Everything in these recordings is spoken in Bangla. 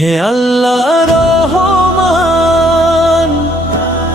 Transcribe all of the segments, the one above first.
হে আল্লাহ রহমান,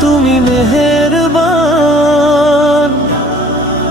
তুমি মেহেরবান।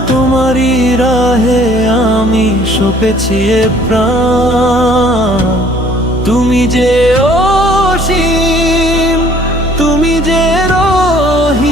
তোমারই রাহে আমি সঁপেছি এ প্রাণ। তুমি যে অসীম, তুমি যে রহিম,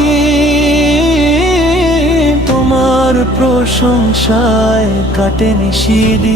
তোমার প্রশংসায় কাটে নিশিদিন।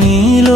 নীল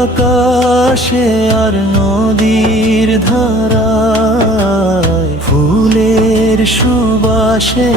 আকাশে আর নদীর ধারায়, ফুলের সুবাসে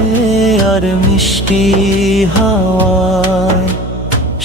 আর মিষ্টি হাওয়ায়,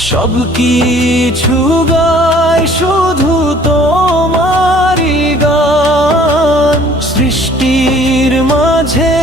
সব কিছু গায় শুধু তোমারই গান। সৃষ্টির মাঝে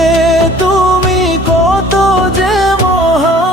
তুমি কত যে মহান।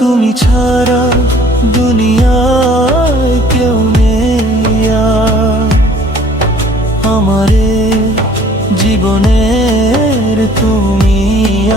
তুমি ছাড়া দুনিয়ায় কেউ নেই আর। আমারে জীবনের তুমি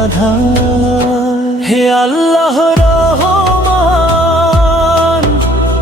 আধার। হে আল্লাহ রহমান,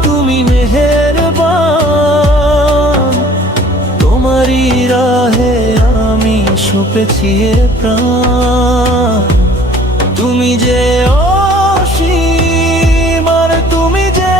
তুমি মেহেরবান। তোমারই রাহে আমি সঁপেছি এ প্রাণ। তুমি যে অসীম আর তুমি যে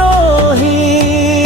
রহিম,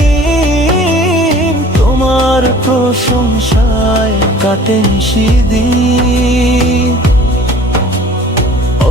তোমার প্রশংসায় কাটে নিশিদিন।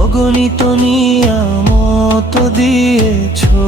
অগণিত নিয়ামত দিয়েছো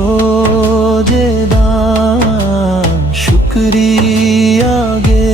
যে দান, শুকরিয়া গে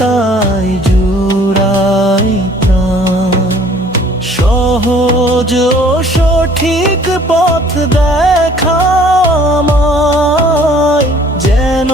তাই জুড়াই প্রাণ। সহজ ও সঠিক পথ দেখামায়, যেন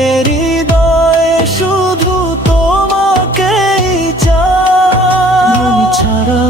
এ হৃদয়ে শুধু তোমাকেই চায়। তুমি ছাড়া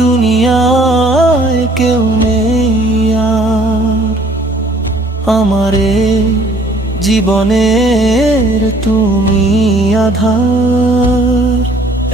দুনিয়ায় কেউ নেই আর। আমারে জীবনের তুমি আধার।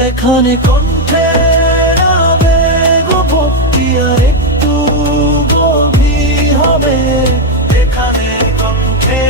এখানে কণ্ঠের আবেগ ও ভক্তি আর একটু গভীর হবে। এখানে কণ্ঠে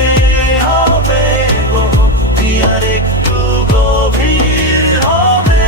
আবেগ ও ভক্তি আর একটু গভীর হবে।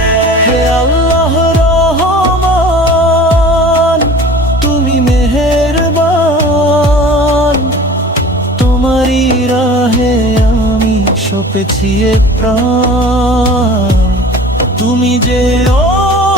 হে আল্লাহ রহমান, তুমি মেহেরবান। তোমারই রাহে আমি সঁপেছি এ প্রাণ। তুমি যে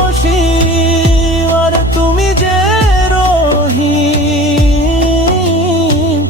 অসীম আর তুমি যে রহিম,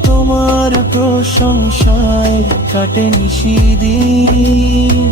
তোমার প্রশংসায় কাটে নিশিদিন।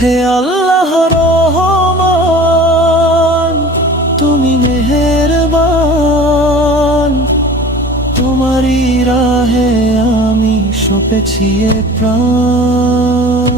হে আল্লাহ রহমান, তুমি মেহেরবান। তোমারই রাহে আমি সঁপেছি এ প্রাণ।